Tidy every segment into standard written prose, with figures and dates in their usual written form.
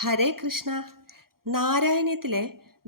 ഹരേ കൃഷ്ണ. നാരായണീയത്തിലെ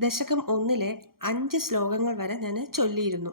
ദശകം 1-ലെ 5 ശ്ലോകങ്ങൾ വരെ ഞാൻ ചൊല്ലിയിരുന്നു.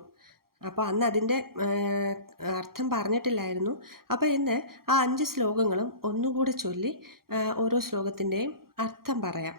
അപ്പോൾ അന്ന് അതിൻ്റെ അർത്ഥം പറഞ്ഞിട്ടില്ലായിരുന്നു. അപ്പോൾ ഇന്ന് ആ 5 ശ്ലോകങ്ങളും ഒന്നുകൂടി ചൊല്ലി ഓരോ ശ്ലോകത്തിൻ്റെയും അർത്ഥം പറയാം.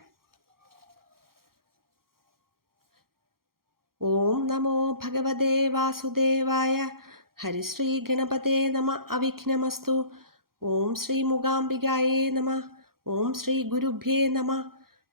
ഓം നമോ ഭഗവതേ വാസുദേവായ. ഹരിശ്രീ ഗണപതേ നമ. അവിഘ്നമസ്തു. ഓം ശ്രീ മൂകാംബികായേ നമ. ഓം ശ്രീ ഗുരുഭ്യേ നമ.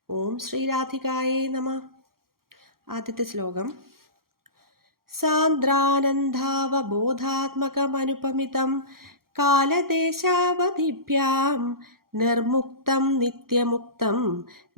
ഓം ശ്രീ രാധികായേ നമ. ആദ്യത്തെ ശ്ലോകം. സാന്ദ്രാനന്ദാവബോധാത്മകമനുപമിതം കാലദേശാവധിഭ്യാം നിർമുക്തം നിത്യമുക്തം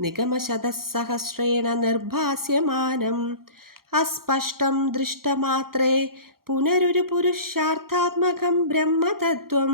നിഗമശതസഹസ്രേണ നിർഭാസ്യമാനം അസ്പഷ്ടം ദൃഷ്ടമാത്രേ പുനരൊരു പുരുഷാർത്ഥാത്മകം ബ്രഹ്മതത്വം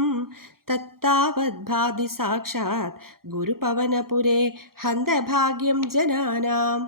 തത്താവദ്ഭാതി സാക്ഷാത് ഗുരുപവനപുരേ ഹന്തഭാഗ്യം ജനാനാം.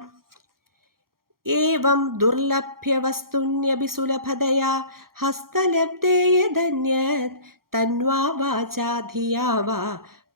ഏവം ദുർലഭ്യവസ്തുന്യപി സുലഭതയാ ഹസ്തലബ്ധേ യദന്യത് തന്വാ വാചാ ധിയാ വാ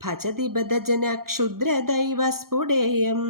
ഭജതി ബദജന ക്ഷുദ്രദൈവ സ്ഫുടേയം.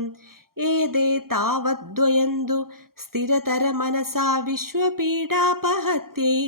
ഏതേ താവദ്വയന്തു സ്ഥിരതര മനസാ വിശ്വപീഡാപഹത്യൈ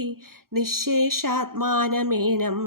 നിശേഷാത്മാനമേനം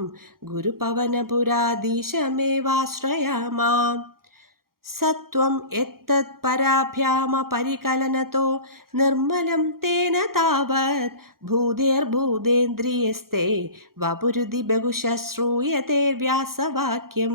ഗുരുപവനപുരാധീശമേവാശ്രയാമാം. സത്വം എത്തത് പരാഭ്യാമപരികലനതോ നിർമ്മലം തേന താവത് ഭൂതേർഭൂതേന്ദ്രിയസ്തേ വപുരുതി ബഹുശ ശ്രൂയത്തെ വ്യാസവാക്യം.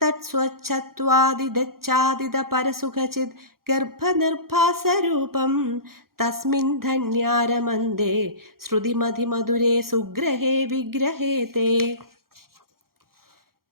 തത്സ്വച്ഛത്വാദിദച്ചാദിത പരസുഖചിത് ഗർഭനിർഭാസരൂപം തസ്മിൻ ധന്യാരമന്ദേ ശ്രുതിമതിമധുരേ സുഗ്രഹേ വിഗ്രഹേ തേ.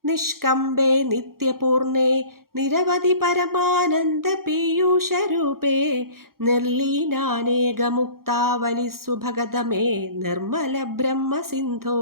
നിഷ്കമ്പേ നിത്യപൂർണേ നിരവധി പരമാനന്ദ പീയൂഷരൂപേ നിർലീനാനേകമുക്താവലി സുഭഗതമേ നിർമ്മല ബ്രഹ്മസിന്ധോ.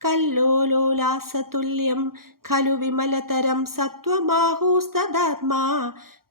കല്ലോലോലാസതുല്യം ഖലു വിമലതരം സത്വമാഹൂസ്തദാത്മാ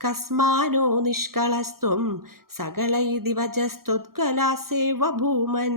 കസ്മാനോ നിഷ്കളസ്ത്വം സകലൈതി വജസ്ത്വത്കലാസേവ ഭൂമൻ.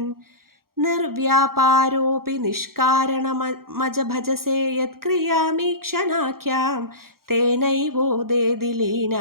നിർവ്യാപാരോപി നിഷ്കാരണമജ ഭജസേ യത്ക്രിയാമീക്ഷണാഖ്യാം തേനൈവോദേതി ലീന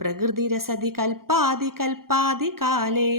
പ്രകൃതിരസതി കൽപ്പാതി കൽപ്പാതി കാലേ.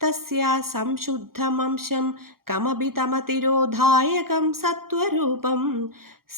തസ്യാ സംശുദ്ധമംശം കമപി തമതിരോധായകം സത്വരൂപം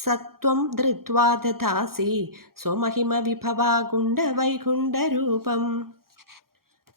സത്വം ധൃത്വാ ദധാസി സ്വമഹിമ വിഭവാ ഗുണ്ടവൈകുണ്ഠരൂപം.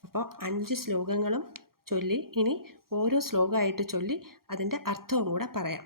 അപ്പോൾ 5 ശ്ലോകങ്ങളും ചൊല്ലി ഇനി ഓരോ ശ്ലോകമായിട്ട് ചൊല്ലി അതിൻ്റെ അർത്ഥവും കൂടെ പറയാം.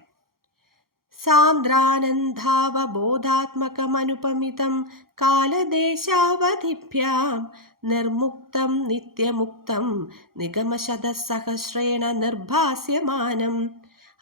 സാന്ദ്രാനന്ദാവബോധാത്മകമനുപമിതം കാലദേശാവധിഭ്യാം നിർമുക്തം നിത്യമുക്തം നിഗമശതസഹസ്രേണ നിർഭാസ്യമാനം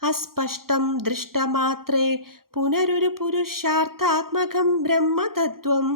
അസ്പഷ്ടം ദൃഷ്ടമാത്രേ പുനരൊരു പുരുഷാർത്ഥാത്മകം ബ്രഹ്മതത്വം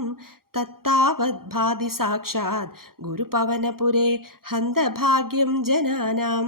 തത്താവദ്ഭാതി സാക്ഷാത് ഗുരുപവനപുരേ ഹന്തഭാഗ്യം ജനാനാം.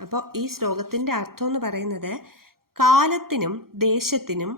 അപ്പോൾ ഈ ശ്ലോകത്തിൻ്റെ അർത്ഥം എന്ന് പറയുന്നത് കാലത്തിനും ദേശത്തിനും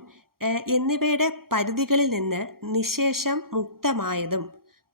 എന്നിവയുടെ പരിധികളിൽ നിന്ന് നിശേഷം മുക്തമായതും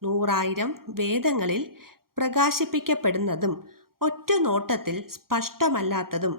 100,000 വേദങ്ങളിൽ പ്രകാശിപ്പിക്കപ്പെടുന്നതും ഒറ്റ നോട്ടത്തിൽ സ്പഷ്ടമല്ലാത്തതും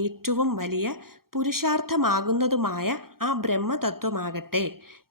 ഏറ്റവും വലിയ പുരുഷാർത്ഥമാകുന്നതുമായ ആ ബ്രഹ്മതത്വമാകട്ടെ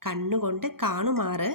കണ്ണുകൊണ്ട് കാണുമാറ്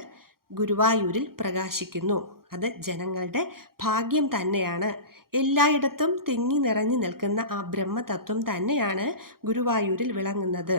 ഗുരുവായൂരിൽ പ്രകാശിക്കുന്നു. അത് ജനങ്ങളുടെ ഭാഗ്യം തന്നെയാണ്. എല്ലായിടത്തും തിങ്ങി നിറഞ്ഞു നിൽക്കുന്ന ആ ബ്രഹ്മതത്വം തന്നെയാണ് ഗുരുവായൂരിൽ വിളങ്ങുന്നത്.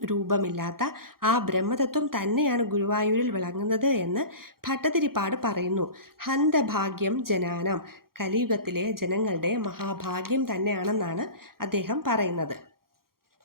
രൂപമില്ലാത്ത ആ ബ്രഹ്മതത്വം തന്നെയാണ് ഗുരുവായൂരിൽ വിളങ്ങുന്നത് എന്ന് ഭട്ടതിരിപ്പാട് പറയുന്നു. ഹന്തഭാഗ്യം ജനാനം, കലിയുഗത്തിലെ ജനങ്ങളുടെ മഹാഭാഗ്യം തന്നെയാണെന്നാണ് അദ്ദേഹം പറയുന്നത്.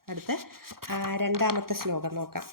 അടുത്ത 2ാമത്തെ ശ്ലോകം നോക്കാം.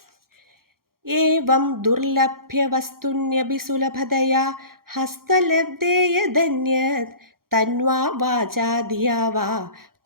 ഏവം ദുർലഭ്യവസ്തുന്യപി സുലഭതയാ ഹസ്തലബ്ധേ യദന്യത് തന്വാ വാചാ ധിയാ വാ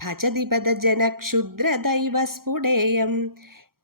ഭജതി ബദജന ക്ഷുദ്രദൈവ സ്ഫുടേയം.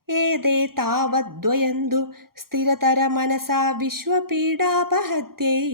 ഏതേ താവദ്വയന്തു സ്ഥിരതര മനസാ വിശ്വപീഡാപഹത്യൈ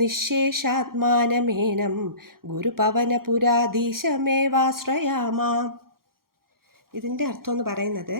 നിശേഷാത്മാനമേനം ഗുരുപവനപുരാധീശമേവാശ്രയാമാം. ഇതിൻ്റെ അർത്ഥം എന്ന് പറയുന്നത്,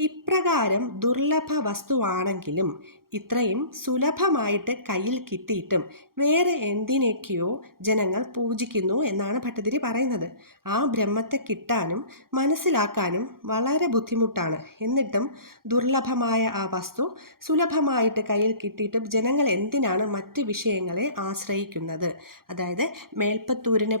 ഇപ്രകാരം ദുർലഭ വസ്തുവാണെങ്കിലും ഇത്രയും സുലഭമായിട്ട് കയ്യിൽ കിട്ടിയിട്ടും വേറെ എന്തിനൊക്കെയോ ജനങ്ങൾ പൂജിക്കുന്നു എന്നാണ് ഭട്ടതിരി പറയുന്നത്. ആ ബ്രഹ്മത്തെ കിട്ടാനും മനസ്സിലാക്കാനും വളരെ ബുദ്ധിമുട്ടാണ്. എന്നിട്ടും ദുർലഭമായ ആ വസ്തു സുലഭമായിട്ട് കയ്യിൽ കിട്ടിയിട്ടും ജനങ്ങൾ എന്തിനാണ് മറ്റ് വിഷയങ്ങളെ ആശ്രയിക്കുന്നത്? അതായത് മേൽപ്പത്തൂരിനെ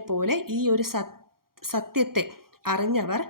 പോലെ ഈ ഒരു സത്യത്തെ അറിഞ്ഞവർ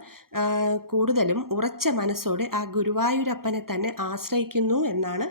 കൂടുതലും ഉറച്ച മനസ്സോടെ ആ ഗുരുവായൂരപ്പനെ തന്നെ ആശ്രയിക്കുന്നു എന്നാണ്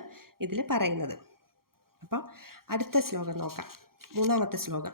ഇതിൽ പറയുന്നത്. അപ്പോൾ അടുത്ത ശ്ലോകം നോക്കാം. 3-ാമത്തെ ശ്ലോകം.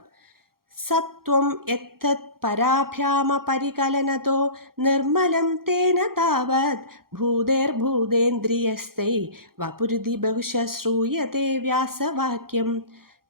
സത്വം എത്തത് പരാഭ്യാമ പരികലനതോ നിർമ്മലം തേന താവത് ഭൂതേർഭൂതേന്ദ്രിയസ്തൈ വപുരുതി ബഹുശ ശ്രൂയത്തെ വ്യാസവാക്യം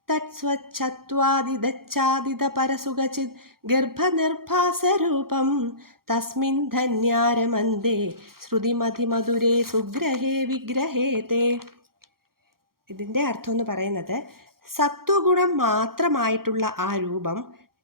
തത്സ്വച്ഛത്വാദിദച്ചാദിതപരസുഖചിത് ഗർഭനിർഭാസരൂപം തസ്മിൻ ധന്യാരമന്ദേ ശ്രുതിമതിമധുരേ സുഗ്രഹേ വിഗ്രഹേതേ. ഇതിൻ്റെ അർത്ഥം എന്ന് പറയുന്നത്, സത്വഗുണം മാത്രമായിട്ടുള്ള ആ രൂപം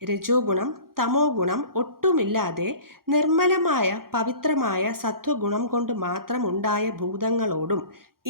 രജോ ഗുണം തമോ ഗുണം ഒട്ടുമില്ലാതെ നിർമ്മലമായ പവിത്രമായ സത്വഗുണം കൊണ്ട് മാത്രം ഉണ്ടായ ഭൂതങ്ങളോടും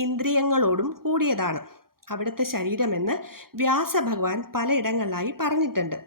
ഇന്ദ്രിയങ്ങളോടും കൂടിയതാണ് അവിടുത്തെ ശരീരമെന്ന് വ്യാസഭഗവാൻ പലയിടങ്ങളിലായി പറഞ്ഞിട്ടുണ്ട്.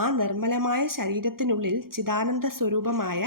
ആ നിർമ്മലമായ ശരീരത്തിനുള്ളിൽ ചിദാനന്ദ സ്വരൂപമായ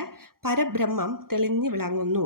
പരബ്രഹ്മം തെളിഞ്ഞു വിളങ്ങുന്നു.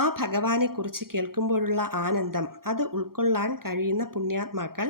ആ ഭഗവാനെക്കുറിച്ച് കേൾക്കുമ്പോഴുള്ള ആനന്ദം അത് ഉൾക്കൊള്ളാൻ കഴിയുന്ന പുണ്യാത്മാക്കൾ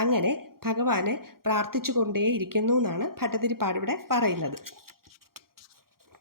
അങ്ങനെ ഭഗവാനെ പ്രാർത്ഥിച്ചു കൊണ്ടേയിരിക്കുന്നു എന്നാണ് ഭട്ടതിരിപ്പാടിവിടെ പറയുന്നത്.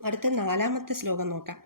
അടുത്ത 4-ാമത്തെ ശ്ലോകം നോക്കാം.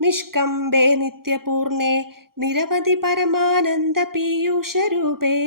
നിഷ്കമ്പേ നിത്യപൂർണേ നിരവധി പരമാനന്ദ പീയൂഷരൂപേ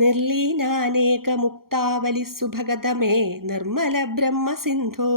നിർലീനാനേകമുക്താവലി സുഭഗതമേ നിർമ്മല ബ്രഹ്മസിന്ധോ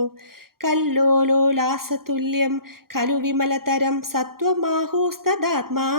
കല്ലോലോലാസതുല്യം ഖലു വിമലതരം സത്വമാഹൂസ്തദാത്മാ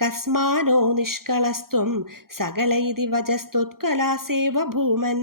കസ്മാനോ നിഷ്കളസ്ത്വം സകല ഇതി വജസ്ത്വത്കലാസേവ ഭൂമൻ.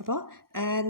അപ്പോൾ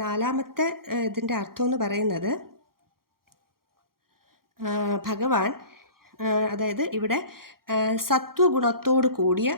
4-ാമത്തെ ഇതിൻ്റെ അർത്ഥം എന്ന് പറയുന്നത്, ഭഗവാൻ അതായത് ഇവിടെ സത്വഗുണത്തോടു കൂടിയ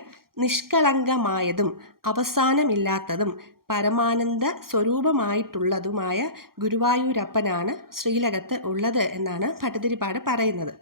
നിഷ്കളങ്കമായതും അവസാനമില്ലാത്തതും പരമാനന്ദ സ്വരൂപമായിട്ടുള്ളതുമായ ഗുരുവായൂരപ്പനാണ് ശ്രീലകത്ത് ഉള്ളത് എന്നാണ് ഭട്ടതിരിപ്പാട് പറയുന്നത്.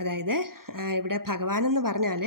അതായത് ഇവിടെ ഭഗവാൻ എന്ന് പറഞ്ഞാൽ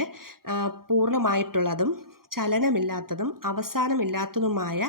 പൂർണ്ണമായിട്ടുള്ളതും ചലനമില്ലാത്തതും അവസാനമില്ലാത്തതുമായ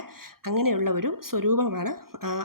അങ്ങനെയുള്ള ഒരു സ്വരൂപമാണ്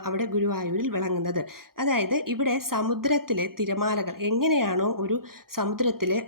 അവിടെ ഗുരുവായൂരിൽ വിളങ്ങുന്നത്. അതായത് ഇവിടെ സമുദ്രത്തിലെ തിരമാലകൾ എങ്ങനെയാണോ ഒരു സമുദ്രത്തിലെ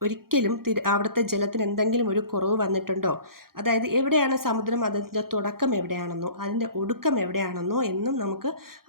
ഒരിക്കലും അവിടുത്തെ ജലത്തിന് എന്തെങ്കിലും ഒരു കുറവ് വന്നിട്ടുണ്ടോ, അതായത് എവിടെയാണ് സമുദ്രം, അതിൻ്റെ തുടക്കം എവിടെയാണെന്നോ അതിൻ്റെ ഒടുക്കം എവിടെയാണെന്നോ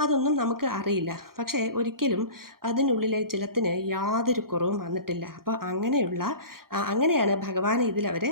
അതൊന്നും നമുക്ക് അറിയില്ല. പക്ഷേ ഒരിക്കലും അതിനുള്ളിലെ ജലത്തിന് യാതൊരു കുറവും വന്നിട്ടില്ല. അപ്പോൾ അങ്ങനെയാണ് ഭഗവാനെ ഇതിലവരെ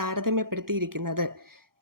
താരതമ്യപ്പെടുത്തിയിരിക്കുന്നത്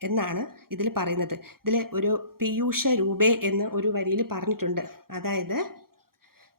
എന്നാണ് ഇതിൽ പറയുന്നത്. ഇതിൽ ഒരു പീയൂഷ രൂപേ എന്ന് ഒരു വരിയിൽ പറഞ്ഞിട്ടുണ്ട്. അതായത്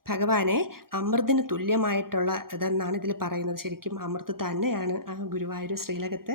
ഭഗവാനെ അമൃതിന് തുല്യമായിട്ടുള്ള ഇതെന്നാണ് ഇതിൽ പറയുന്നത്. ശരിക്കും അമൃത് തന്നെയാണ് ആ ഗുരുവായൂർ ശ്രീലകത്ത്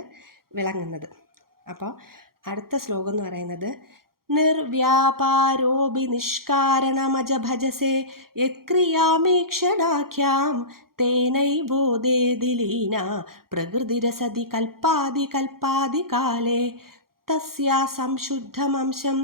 വിളങ്ങുന്നത്. അപ്പോൾ അടുത്ത ശ്ലോകം എന്ന് പറയുന്നത്, നിർവ്യാപാരോപി നിഷ്കാരണമജ ഭജസേ യത്ക്രിയാമീക്ഷടാഖ്യാം തേനൈവോദേദിലീന പ്രകൃതിരസതി കൽപ്പാതി കാലേ തസ്യാ സംശുദ്ധമംശം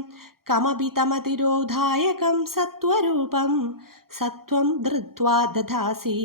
കമപി തമതിരോധായകം സത്വരൂപം സത്വം ധൃത്വാ ദധാസി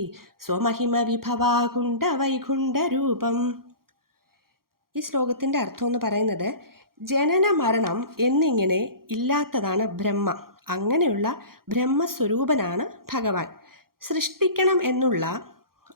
സ്വമഹിമ വിഭവാകുണ്ഠ വൈകുണ്ഠരൂപം. ഈ ശ്ലോകത്തിൻ്റെ അർത്ഥം എന്ന് പറയുന്നത്, ജനന മരണം എന്നിങ്ങനെ ഇല്ലാത്തതാണ് ബ്രഹ്മം. അങ്ങനെയുള്ള ബ്രഹ്മസ്വരൂപനാണ് ഭഗവാൻ. സൃഷ്ടിക്കണം എന്നുള്ള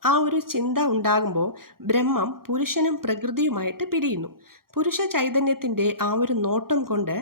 ആ ഒരു ചിന്ത ഉണ്ടാകുമ്പോൾ ബ്രഹ്മം പുരുഷനും പ്രകൃതിയുമായിട്ട് പിരിയുന്നു. പുരുഷ ചൈതന്യത്തിൻ്റെ ആ ഒരു നോട്ടം കൊണ്ട്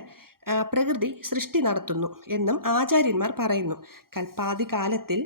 പ്രകൃതി സൃഷ്ടി നടത്തുന്നു എന്നും ആചാര്യന്മാർ പറയുന്നു. കൽപ്പാതി കാലത്തിൽ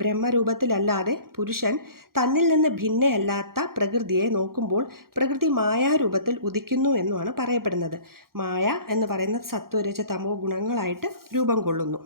ബ്രഹ്മരൂപത്തിലല്ലാതെ പുരുഷൻ തന്നിൽ നിന്ന് ഭിന്നയല്ലാത്ത പ്രകൃതിയെ നോക്കുമ്പോൾ പ്രകൃതി മായാരൂപത്തിൽ ഉദിക്കുന്നു എന്നുമാണ് പറയപ്പെടുന്നത്. മായ എന്ന് പറയുന്ന സത്വരജ തമോ ഗുണങ്ങളായിട്ട് രൂപം കൊള്ളുന്നു.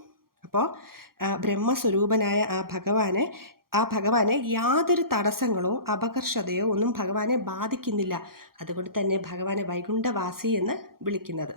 അപ്പോൾ ബ്രഹ്മസ്വരൂപനായ ആ ഭഗവാനെ യാതൊരു തടസ്സങ്ങളോ അപകർഷതയോ ഒന്നും ഭഗവാനെ ബാധിക്കുന്നില്ല. അതുകൊണ്ട് തന്നെ ഭഗവാനെ വൈകുണ്ഠവാസി എന്ന് വിളിക്കുന്നത്.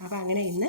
അപ്പോൾ അങ്ങനെ ഇന്ന്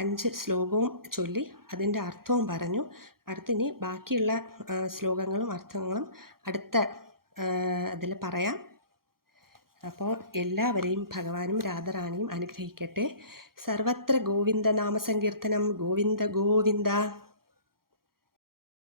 5 ശ്ലോകവും ചൊല്ലി അതിൻ്റെ അർത്ഥവും പറഞ്ഞു. അടുത്തിനി ബാക്കിയുള്ള ശ്ലോകങ്ങളും അർത്ഥങ്ങളും അടുത്ത ഇതിൽ പറയാം. അപ്പോൾ എല്ലാവരെയും ഭഗവാനും രാധാറാണിയും അനുഗ്രഹിക്കട്ടെ. സർവത്ര ഗോവിന്ദ നാമസങ്കീർത്തനം. ഗോവിന്ദ ഗോവിന്ദ.